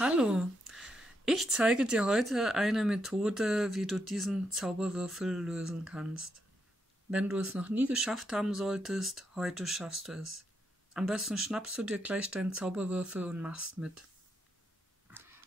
Hallo, ich zeige dir heute eine Methode, wie du diesen Zauberwürfel lösen kannst. Wenn du es noch nie geschafft haben solltest, heute schaffst du es. Am besten schnappst du dir gleich deinen Zauberwürfel und machst mit.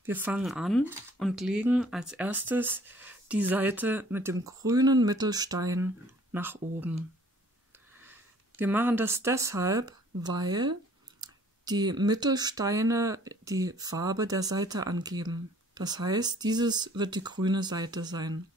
Wir fangen an und legen als erstes die Seite mit dem grünen Mittelstein nach oben. Wir machen das deshalb, weil die Mittelsteine die Farbe der Seite angeben. Das heißt, dieses wird die grüne Seite sein,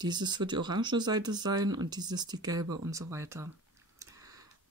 dieses wird die orange Seite sein und dieses die gelbe und so weiter.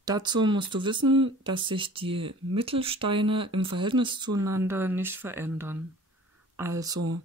Dazu musst du wissen, dass sich die Mittelsteine im Verhältnis zueinander nicht verändern. Also,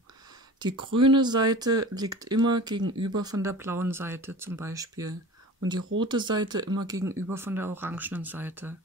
die grüne Seite liegt immer gegenüber von der blauen Seite zum Beispiel und die rote Seite immer gegenüber von der orangenen Seite.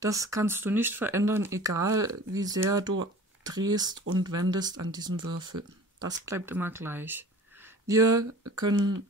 Das kannst du nicht verändern, egal wie sehr du drehst und wendest an diesem Würfel. Das bleibt immer gleich. Wir können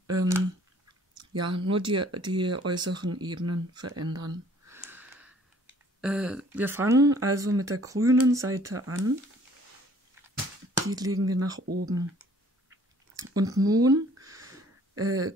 nur die äußeren Ebenen verändern. Wir fangen also mit der grünen Seite an. Die legen wir nach oben. Und nun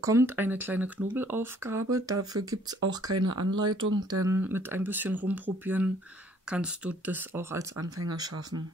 kommt eine kleine Knobelaufgabe. Dafür gibt es auch keine Anleitung, denn mit ein bisschen rumprobieren kannst du das auch als Anfänger schaffen.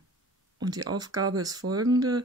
Und die Aufgabe ist folgende.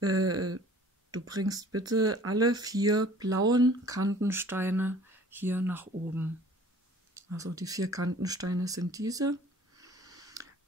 Du bringst bitte alle 4 blauen Kantensteine hier nach oben. Also die 4 Kantensteine sind diese.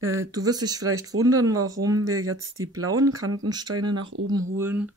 Du wirst dich vielleicht wundern, warum wir jetzt die blauen Kantensteine nach oben holen,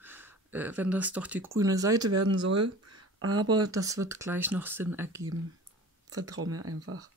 wenn das doch die grüne Seite werden soll, aber das wird gleich noch Sinn ergeben. Vertrau mir einfach.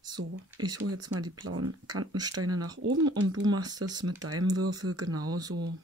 So, ich hole jetzt mal die blauen Kantensteine nach oben und du machst das mit deinem Würfel genauso.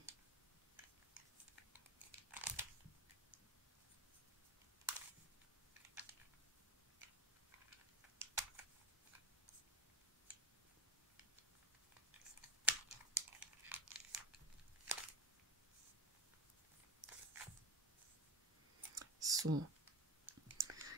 So,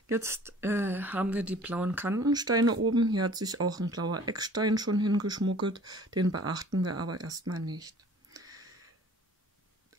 jetzt haben wir die blauen Kantensteine oben. Hier hat sich auch ein blauer Eckstein schon hingeschmuggelt. Den beachten wir aber erstmal nicht.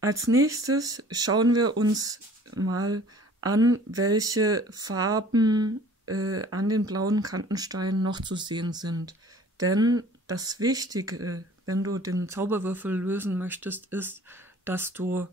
Als nächstes schauen wir uns mal an, welche Farben an den blauen Kantensteinen noch zu sehen sind. Denn das Wichtige, wenn du den Zauberwürfel lösen möchtest, ist, dass du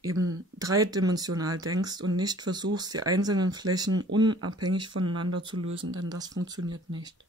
eben dreidimensional denkst und nicht versuchst, die einzelnen Flächen unabhängig voneinander zu lösen, denn das funktioniert nicht.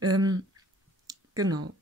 Genau.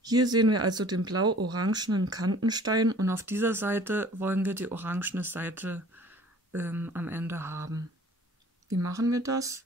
Hier sehen wir also den blau-orangenen Kantenstein und auf dieser Seite wollen wir die orangene Seite am Ende haben. Wie machen wir das?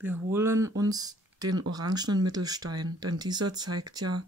Wir holen uns den orangenen Mittelstein, denn dieser zeigt ja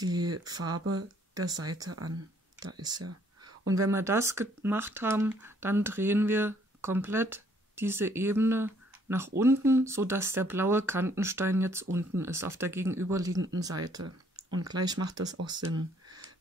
die Farbe der Seite an. Da ist er. Und wenn wir das gemacht haben, dann drehen wir komplett diese Ebene nach unten, sodass der blaue Kantenstein jetzt unten ist, auf der gegenüberliegenden Seite. Und gleich macht das auch Sinn,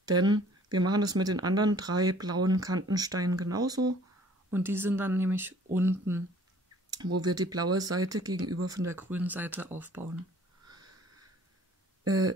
denn wir machen das mit den anderen 3 blauen Kantensteinen genauso und die sind dann nämlich unten, wo wir die blaue Seite gegenüber von der grünen Seite aufbauen.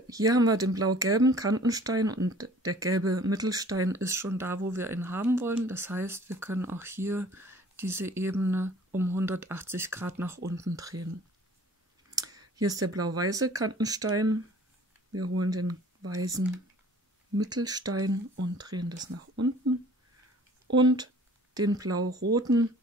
Hier haben wir den blau-gelben Kantenstein und der gelbe Mittelstein ist schon da, wo wir ihn haben wollen. Das heißt, wir können auch hier diese Ebene um 180 Grad nach unten drehen. Hier ist der blau-weiße Kantenstein. Wir holen den weißen Mittelstein und drehen das nach unten. Und den blau-roten,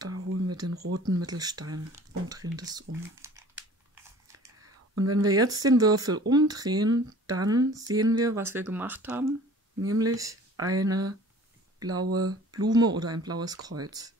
da holen wir den roten Mittelstein und drehen das um. Und wenn wir jetzt den Würfel umdrehen, dann sehen wir, was wir gemacht haben, nämlich eine blaue Blume oder ein blaues Kreuz.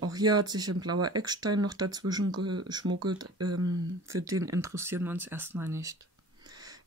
Auch hier hat sich ein blauer Eckstein noch dazwischen geschmuggelt, für den interessieren wir uns erstmal nicht.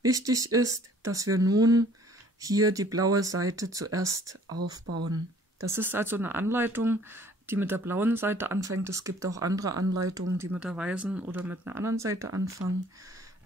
Wichtig ist, dass wir nun hier die blaue Seite zuerst aufbauen. Das ist also eine Anleitung, die mit der blauen Seite anfängt. Es gibt auch andere Anleitungen, die mit der weißen oder mit einer anderen Seite anfangen.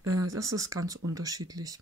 Das ist ganz unterschiedlich.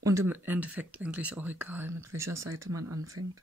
Und im Endeffekt eigentlich auch egal, mit welcher Seite man anfängt.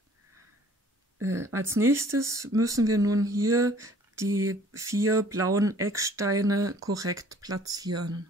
Als nächstes müssen wir nun hier die 4 blauen Ecksteine korrekt platzieren.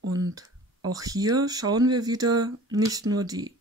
Und auch hier schauen wir wieder nicht nur die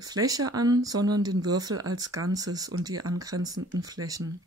Fläche an, sondern den Würfel als Ganzes und die angrenzenden Flächen.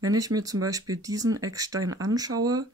Wenn ich mir zum Beispiel diesen Eckstein anschaue,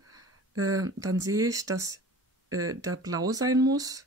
dann sehe ich, dass der blau sein muss,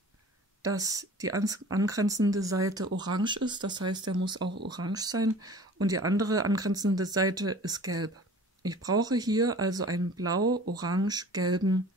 dass die angrenzende Seite orange ist, das heißt, der muss auch orange sein, und die andere angrenzende Seite ist gelb. Ich brauche hier also einen blau-orange-gelben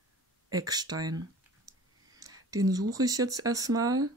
Eckstein. Den suche ich jetzt erstmal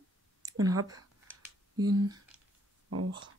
und habe ihn auch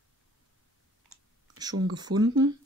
schon gefunden.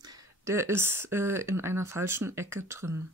Der ist in einer falschen Ecke drin.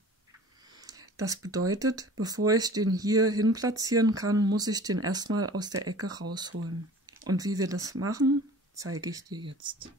Das bedeutet, bevor ich den hier hin platzieren kann, muss ich den erstmal aus der Ecke rausholen. Und wie wir das machen, zeige ich dir jetzt.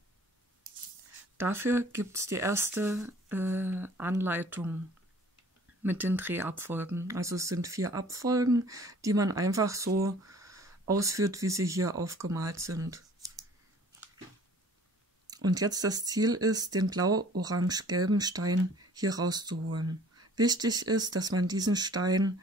Dafür gibt es die erste Anleitung mit den Drehabfolgen. Also es sind 4 Abfolgen, die man einfach so ausführt, wie sie hier aufgemalt sind. Und jetzt das Ziel ist, den blau-orange-gelben Stein hier rauszuholen. Wichtig ist, dass man diesen Stein,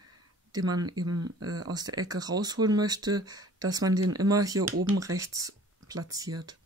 den man eben aus der Ecke rausholen möchte, dass man den immer hier oben rechts platziert.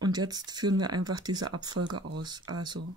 Und jetzt führen wir einfach diese Abfolge aus. Also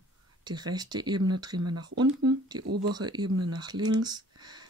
die rechte Ebene drehen wir nach unten, die obere Ebene nach links,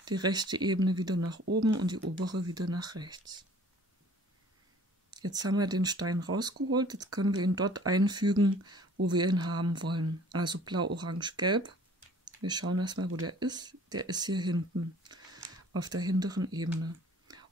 die rechte Ebene wieder nach oben und die obere wieder nach rechts. Jetzt haben wir den Stein rausgeholt, jetzt können wir ihn dort einfügen, wo wir ihn haben wollen. Also blau, orange, gelb. Wir schauen erstmal, wo der ist. Der ist hier hinten, auf der hinteren Ebene.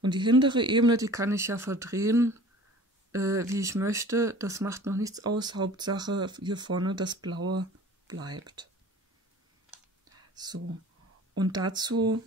Und die hintere Ebene, die kann ich ja verdrehen, wie ich möchte. Das macht noch nichts aus. Hauptsache hier vorne das Blaue bleibt. So, und dazu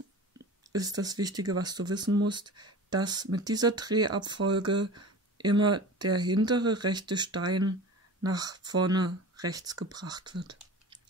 ist das Wichtige, was du wissen musst, dass mit dieser Drehabfolge immer der hintere rechte Stein nach vorne rechts gebracht wird.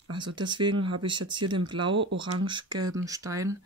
Also deswegen habe ich jetzt hier den blau-orange-gelben Stein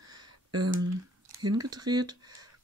hingedreht,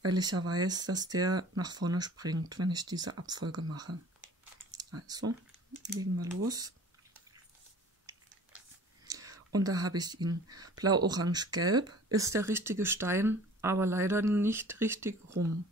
weil ich ja weiß, dass der nach vorne springt, wenn ich diese Abfolge mache. Also legen wir los. Und da habe ich ihn. Blau-orange-gelb ist der richtige Stein, aber leider nicht richtig rum.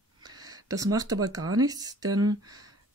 Das macht aber gar nichts, denn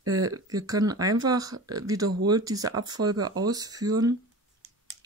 wir können einfach wiederholt diese Abfolge ausführen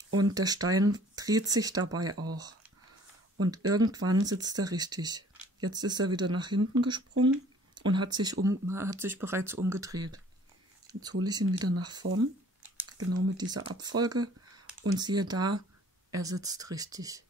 und der Stein dreht sich dabei auch. Und irgendwann sitzt er richtig. Jetzt ist er wieder nach hinten gesprungen und hat sich bereits umgedreht. Jetzt hole ich ihn wieder nach vorn, genau mit dieser Abfolge, und siehe da, er sitzt richtig.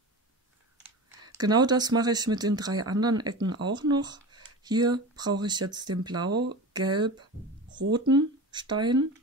Genau das mache ich mit den 3 anderen Ecken auch noch. Hier brauche ich jetzt den blau-gelb-roten Stein.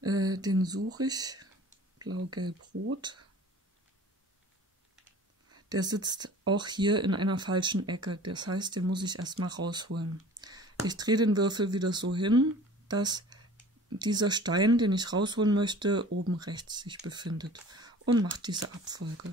Den suche ich. Blau-gelb-rot. Der sitzt auch hier in einer falschen Ecke. Das heißt, den muss ich erstmal rausholen. Ich drehe den Würfel wieder so hin, dass dieser Stein, den ich rausholen möchte, oben rechts sich befindet. Und mache diese Abfolge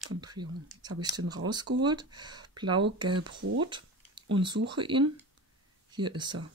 von Drehungen. Jetzt habe ich den rausgeholt. Blau, gelb, rot und suche ihn. Hier ist er.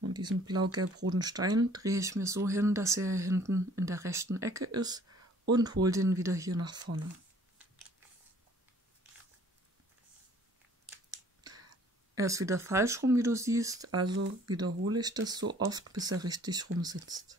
Und diesen blau-gelb-roten Stein drehe ich mir so hin, dass er hinten in der rechten Ecke ist und hole den wieder hier nach vorne. Er ist wieder falsch rum, wie du siehst, also wiederhole ich das so oft, bis er richtig rum sitzt.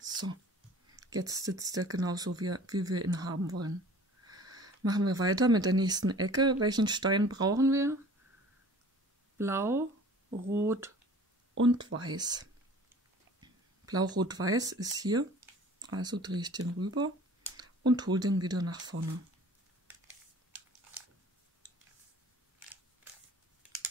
So, jetzt sitzt er genauso, wie wir ihn haben wollen. Machen wir weiter mit der nächsten Ecke. Welchen Stein brauchen wir? Blau, Rot und Weiß. Blau, Rot, Weiß ist hier, also drehe ich den rüber und hole den wieder nach vorne.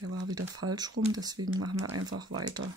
Der war wieder falsch rum, deswegen machen wir einfach weiter.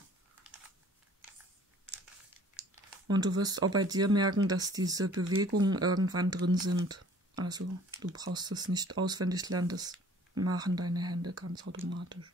Und du wirst auch bei dir merken, dass diese Bewegungen irgendwann drin sind. Also du brauchst es nicht auswendig lernen, das machen deine Hände ganz automatisch.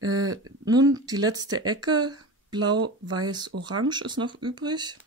Nun die letzte Ecke, blau, weiß, orange ist noch übrig.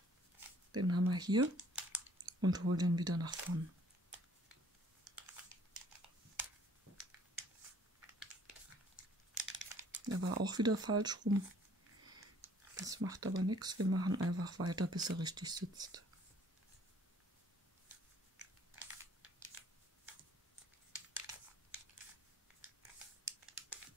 Den haben wir hier und hol den wieder nach vorne. Der war auch wieder falsch rum. Das macht aber nichts. Wir machen einfach weiter, bis er richtig sitzt.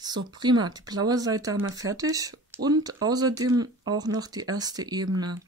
So, prima. Die blaue Seite haben wir fertig und außerdem auch noch die erste Ebene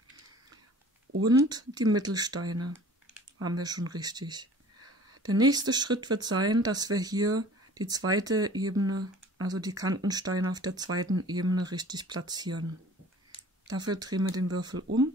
und die Mittelsteine haben wir schon richtig. Der nächste Schritt wird sein, dass wir hier die zweite Ebene, also die Kantensteine auf der zweiten Ebene richtig platzieren. Dafür drehen wir den Würfel um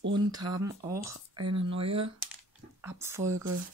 und haben auch eine neue Abfolge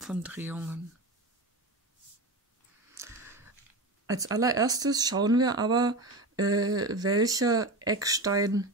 von Drehungen. Als allererstes schauen wir aber, welcher Eckstein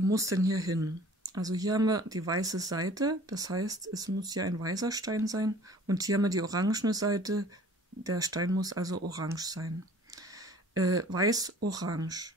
muss denn hier hin. Also hier haben wir die weiße Seite, das heißt, es muss hier ein weißer Stein sein. Und hier haben wir die orangene Seite, der Stein muss also orange sein. Weiß-orange.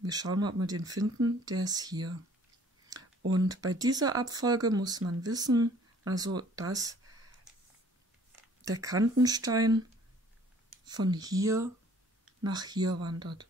Wir schauen mal, ob wir den finden, der ist hier. Und bei dieser Abfolge muss man wissen, also dass der Kantenstein von hier nach hier wandert.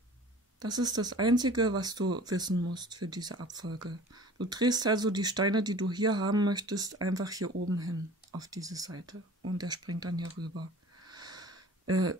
Das ist das Einzige, was du wissen musst für diese Abfolge. Du drehst also die Steine, die du hier haben möchtest, einfach hier oben hin auf diese Seite und der springt dann hier rüber.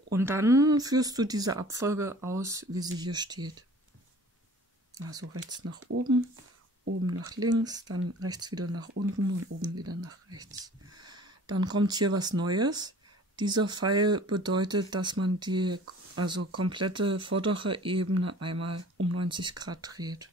Und dann führst du diese Abfolge aus, wie sie hier steht. Also rechts nach oben, oben nach links, dann rechts wieder nach unten und oben wieder nach rechts. Dann kommt hier was Neues. Dieser Pfeil bedeutet, dass man die komplette vordere Ebene einmal um 90 Grad dreht.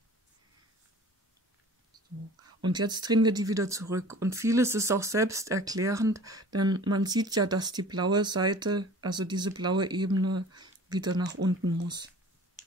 So. Und jetzt drehen wir die wieder zurück. Und vieles ist auch selbsterklärend, denn man sieht ja, dass die blaue Seite, also diese blaue Ebene, wieder nach unten muss.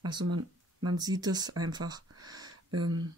Also man sieht es einfach,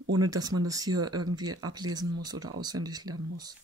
ohne dass man das hier irgendwie ablesen muss oder auswendig lernen muss.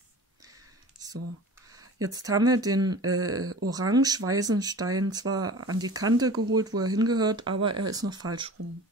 So. Jetzt haben wir den orange-weißen Stein zwar an die Kante geholt, wo er hingehört, aber er ist noch falsch rum.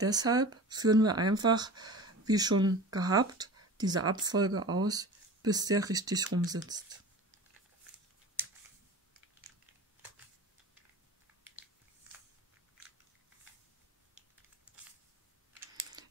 Deshalb führen wir einfach, wie schon gehabt, diese Abfolge aus, bis der richtig rum sitzt.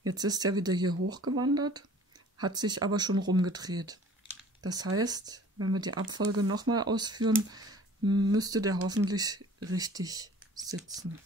Jetzt ist er wieder hier hochgewandert, hat sich aber schon rumgedreht. Das heißt, wenn wir die Abfolge nochmal ausführen, müsste der hoffentlich richtig sitzen.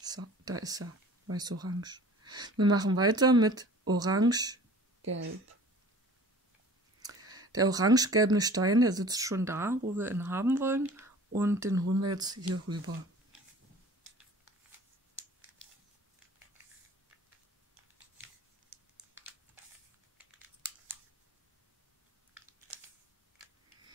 So, da ist er, weiß-orange. Wir machen weiter mit orange-gelb. Der orange-gelbe Stein, der sitzt schon da, wo wir ihn haben wollen, und den holen wir jetzt hier rüber.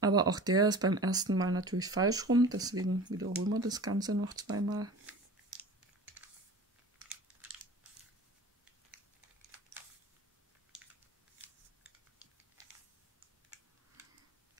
Aber auch der ist beim ersten Mal natürlich falsch rum, deswegen wiederholen wir das Ganze noch zweimal.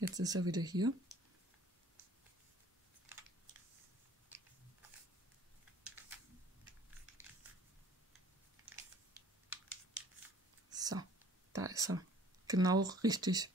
Jetzt ist er wieder hier. So, da ist er. Genau richtig.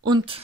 Und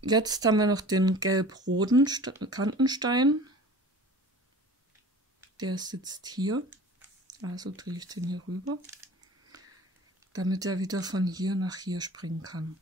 jetzt haben wir noch den gelb-roten Kantenstein. Der sitzt hier. Also drehe ich den hier rüber, damit er wieder von hier nach hier springen kann.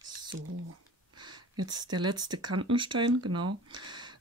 So, jetzt der letzte Kantenstein, genau.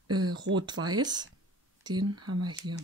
Rot-Weiß, den haben wir hier.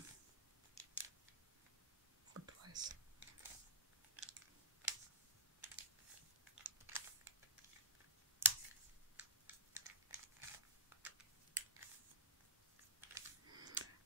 Rot-Weiß.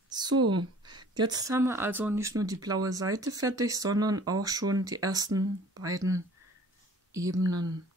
So, jetzt haben wir also nicht nur die blaue Seite fertig, sondern auch schon die ersten beiden Ebenen.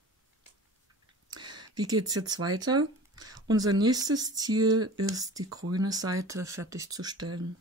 Wie geht es jetzt weiter? Unser nächstes Ziel ist, die grüne Seite fertigzustellen.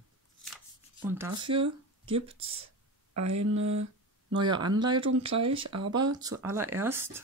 Und dafür gibt es eine neue Anleitung gleich, aber zuallererst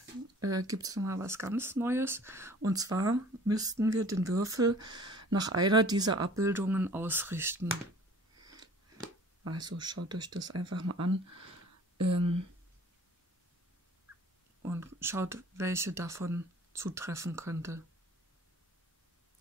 gibt es nochmal was ganz Neues. Und zwar müssten wir den Würfel nach einer dieser Abbildungen ausrichten. Also schaut euch das einfach mal an und schaut, welche davon zutreffen könnte.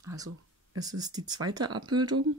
Also es ist die zweite Abbildung.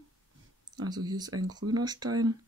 Also hier ist ein grüner Stein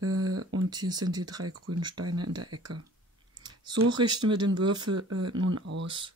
und hier sind die 3 grünen Steine in der Ecke. So richten wir den Würfel nun aus.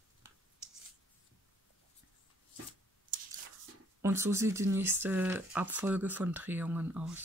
Und so sieht die nächste Abfolge von Drehungen aus.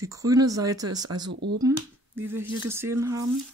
Die grüne Seite ist also oben, wie wir hier gesehen haben.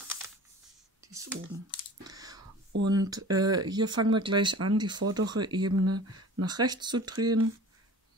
Die ist oben. Und hier fangen wir gleich an, die vordere Ebene nach rechts zu drehen.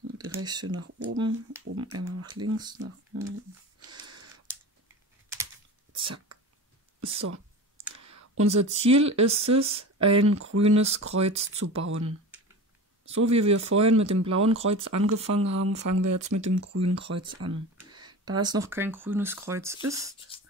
Die rechte nach oben, oben einmal nach links, nach unten. Zack. So. Unser Ziel ist es, ein grünes Kreuz zu bauen. So wie wir vorhin mit dem blauen Kreuz angefangen haben, fangen wir jetzt mit dem grünen Kreuz an. Da es noch kein grünes Kreuz ist,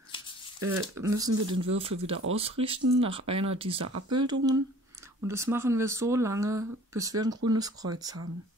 müssen wir den Würfel wieder ausrichten nach einer dieser Abbildungen. Und das machen wir so lange, bis wir ein grünes Kreuz haben.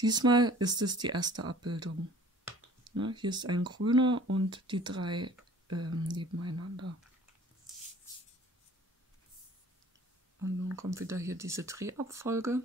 Diesmal ist es die erste Abbildung. Ne, hier ist ein grüner und die 3 nebeneinander. Und nun kommt wieder hier diese Drehabfolge.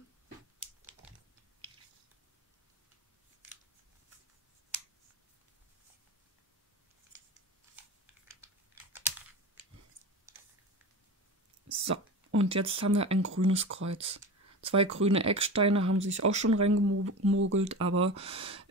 So, und jetzt haben wir ein grünes Kreuz. 2 grüne Ecksteine haben sich auch schon reingemogelt, aber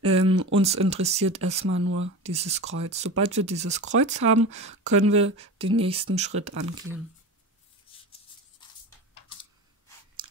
uns interessiert erstmal nur dieses Kreuz. Sobald wir dieses Kreuz haben, können wir den nächsten Schritt angehen.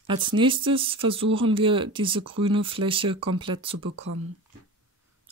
Als nächstes versuchen wir, diese grüne Fläche komplett zu bekommen.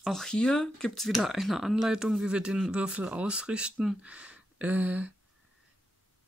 Auch hier gibt es wieder eine Anleitung, wie wir den Würfel ausrichten.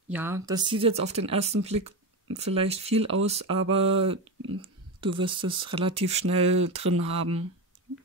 Ja, das sieht jetzt auf den ersten Blick vielleicht viel aus, aber du wirst es relativ schnell drin haben,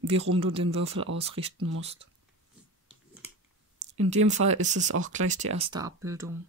wie rum du den Würfel ausrichten musst. In dem Fall ist es auch gleich die erste Abbildung.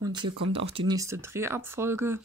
Und hier kommt auch die nächste Drehabfolge.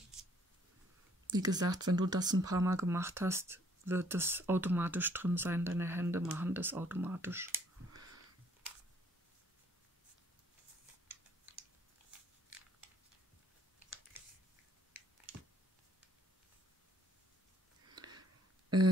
Wie gesagt, wenn du das ein paar Mal gemacht hast, wird das automatisch drin sein. Deine Hände machen das automatisch.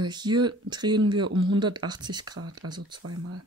Hier drehen wir um 180 Grad, also zweimal.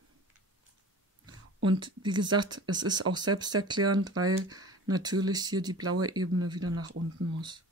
Und wie gesagt, es ist auch selbsterklärend, weil natürlich hier die blaue Ebene wieder nach unten muss.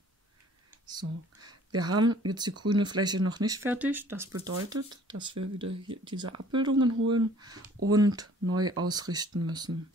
So, wir haben jetzt die grüne Fläche noch nicht fertig. Das bedeutet, dass wir wieder hier diese Abbildungen holen und neu ausrichten müssen.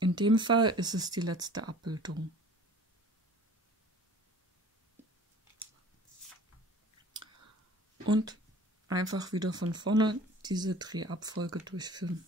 In dem Fall ist es die letzte Abbildung. Und einfach wieder von vorne diese Drehabfolge durchführen.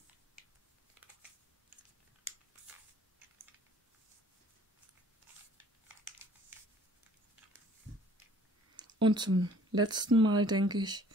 Und zum letzten Mal, denke ich,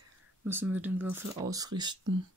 müssen wir den Würfel ausrichten.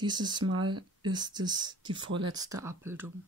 Dieses Mal ist es die vorletzte Abbildung.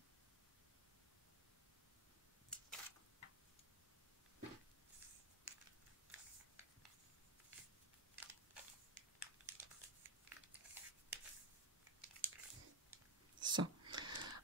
So,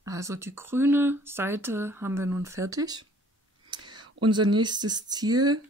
also die grüne Seite haben wir nun fertig. Unser nächstes Ziel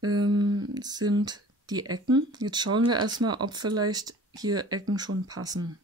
sind die Ecken. Jetzt schauen wir erstmal, ob vielleicht hier Ecken schon passen.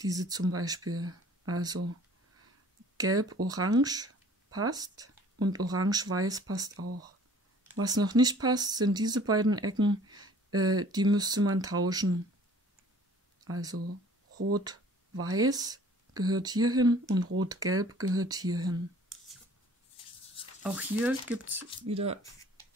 Diese zum Beispiel. Also gelb-orange passt und orange-weiß passt auch. Was noch nicht passt, sind diese beiden Ecken. Die müsste man tauschen. Also rot-weiß gehört hierhin und rot-gelb gehört hierhin. Auch hier gibt es wieder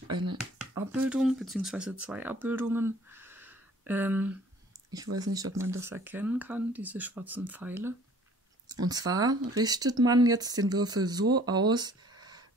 eine Abbildung, beziehungsweise 2 Abbildungen. Ich weiß nicht, ob man das erkennen kann, diese schwarzen Pfeile. Und zwar richtet man jetzt den Würfel so aus,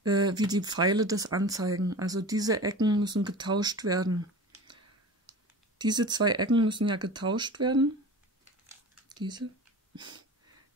wie die Pfeile das anzeigen. Also diese Ecken müssen getauscht werden. Diese 2 Ecken müssen ja getauscht werden. Diese?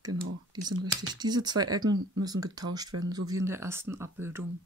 Genau, die sind richtig. Diese 2 Ecken müssen getauscht werden, so wie in der ersten Abbildung.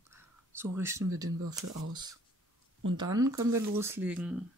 So richten wir den Würfel aus. Und dann können wir loslegen.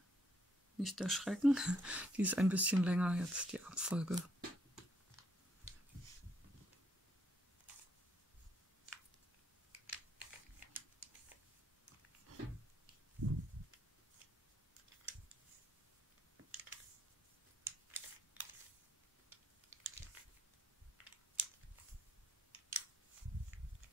Nicht erschrecken, die ist ein bisschen länger jetzt, die Abfolge.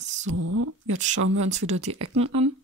So, jetzt schauen wir uns wieder die Ecken an.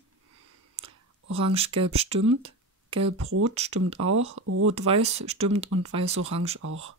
Orange-Gelb stimmt, Gelb-Rot stimmt auch, Rot-Weiß stimmt und Weiß-Orange auch.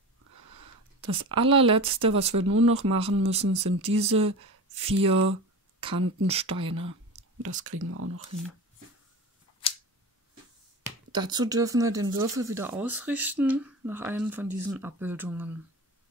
Das allerletzte, was wir nun noch machen müssen, sind diese 4 Kantensteine. Das kriegen wir auch noch hin. Dazu dürfen wir den Würfel wieder ausrichten nach einem von diesen Abbildungen.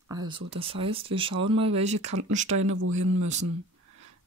Also, das heißt, wir schauen mal, welche Kantensteine wohin müssen.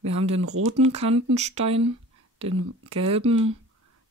Wir haben den roten Kantenstein, den gelben,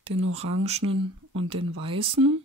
den orangenen und den weißen.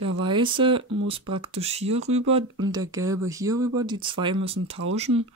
Der weiße muss praktisch hier rüber und der gelbe hier rüber. Die 2 müssen tauschen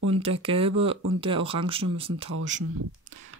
und der gelbe und der orangene müssen tauschen.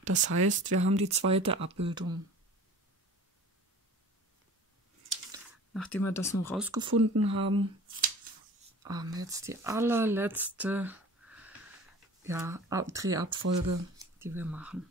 Das heißt, wir haben die zweite Abbildung. Nachdem wir das noch rausgefunden haben, haben wir jetzt die allerletzte Drehabfolge, die wir machen.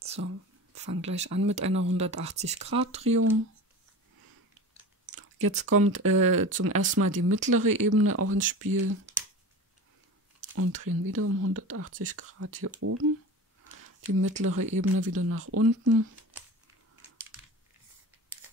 So, fangen gleich an mit einer 180-Grad-Drehung. Jetzt kommt zum ersten Mal die mittlere Ebene auch ins Spiel und drehen wieder um 180 Grad hier oben. Die mittlere Ebene wieder nach unten.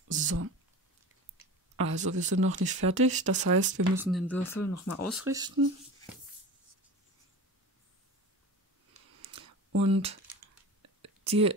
So, also wir sind noch nicht fertig. Das heißt, wir müssen den Würfel nochmal ausrichten. Und die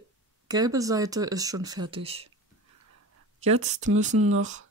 gelbe Seite ist schon fertig. Jetzt müssen noch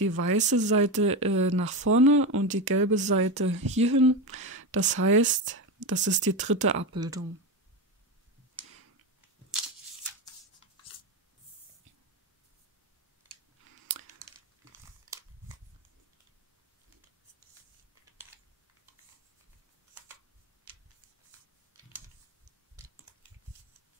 die weiße Seite nach vorne und die gelbe Seite hierhin. Das heißt, das ist die dritte Abbildung.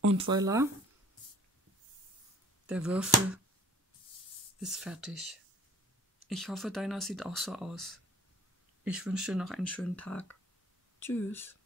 Und voilà, der Würfel ist fertig. Ich hoffe, deiner sieht auch so aus. Ich wünsche dir noch einen schönen Tag. Tschüss.